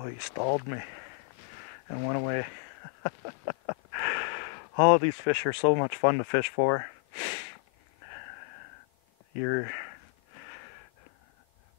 Oh, he stalled me and went away. Oh, these fish are so much fun to fish for.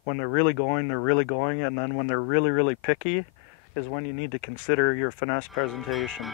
When they're really going, and then when they're really, really picky is when you need to consider your finesse presentation.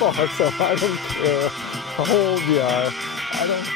Awesome. I don't care how old you are. I don't.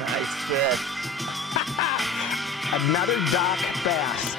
Nice fish. Another dock bass.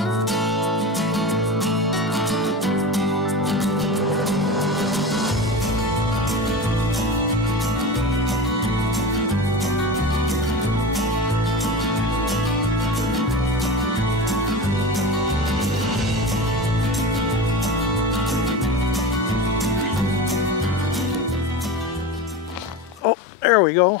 There we go.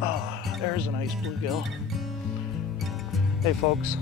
Oh, there's a nice bluegill. Hey folks,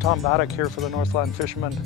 Tom Batiuk here for the Northland Fisherman.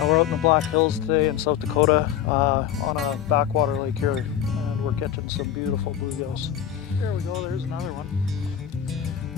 We're out in the Black Hills today in South Dakota on a backwater lake here, and we're catching some beautiful bluegills. There we go, there's another one.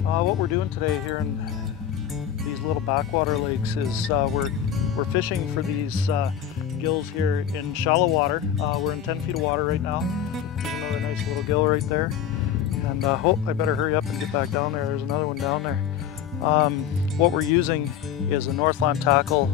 What we're doing today here in these little backwater lakes is we're fishing for these gills here in shallow water. We're in 10 feet of water right now. There's another nice little gill right there. And I better hurry up and get back down there. There's another one down there. What we're using is a Northland Tackle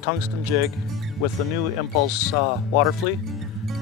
tungsten jig with the new Impulse water flea.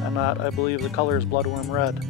And that, I believe, the color is bloodworm red.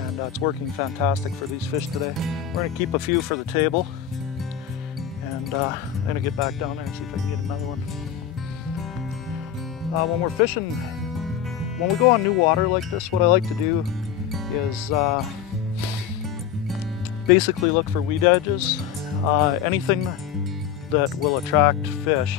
And it's working fantastic for these fish today. We're going to keep a few for the table. And I'm going to get back down there and see if I can get another one. When we're fishing, when we go on new water like this, what I like to do is basically look for weed edges, anything that will attract fish.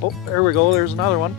Oh, there we go, there's another one.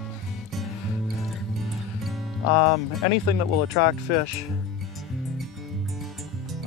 Anything that will attract fish.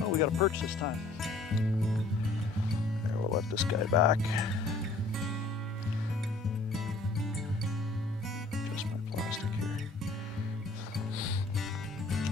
Oh, we got a perch this time. There, we'll let this guy back.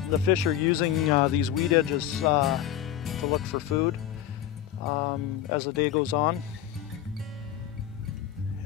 The fish are using these weed edges to look for food as the day goes on,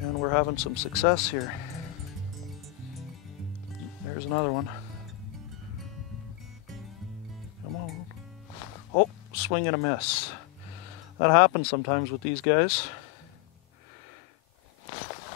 and we're having some success here. There's another one. Come on. Oh, swing and a miss. That happens sometimes with these guys.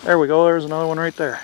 There we go, there's another one right there.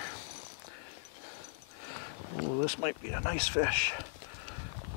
Oh, this might be a nice fish.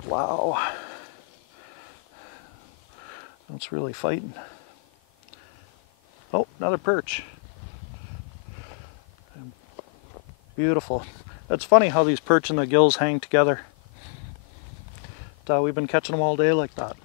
Wow, that's really fighting. Oh, another perch. Beautiful. It's funny how these perch and the gills hang together. We've been catching them all day like that.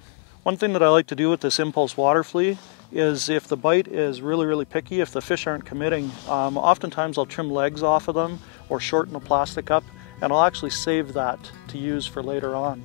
One thing that I like to do with this Impulse water flea is if the bite is really, really picky, if the fish aren't committing, oftentimes I'll trim legs off of them or shorten the plastic up, and I'll actually save that to use for later on.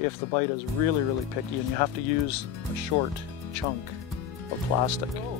If the bite is really, really picky and you have to use a short chunk of plastic. Oh.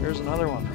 Here's another one.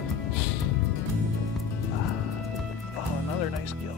Oh, another nice gill.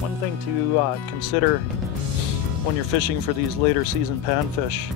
One thing to consider when you're fishing for these later season panfish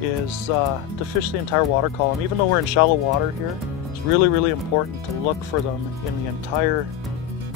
is to fish the entire water column. Even though we're in shallow water here, it's really, really important to look for them in the entire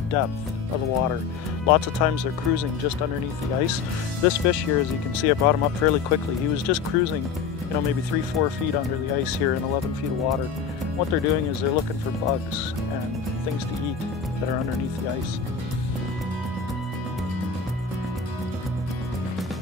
depth of the water. Lots of times they're cruising just underneath the ice. This fish here, as you can see, I brought him up fairly quickly. He was just cruising, you know, maybe 3-4 feet under the ice here in 11 feet of water. What they're doing is they're looking for bugs and things to eat that are underneath the ice.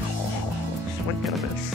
Oh, swing and a miss.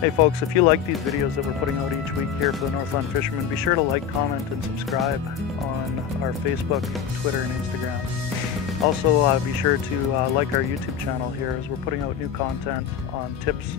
Hey folks, if you like these videos that we're putting out each week here for the Northland Fisherman, be sure to like, comment, and subscribe on our Facebook, Twitter, and Instagram. Also, be sure to like our YouTube channel here as we're putting out new content on tips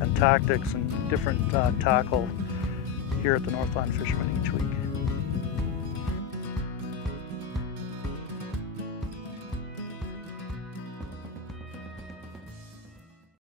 and tactics and different tackle here at the Northland Fisherman each week.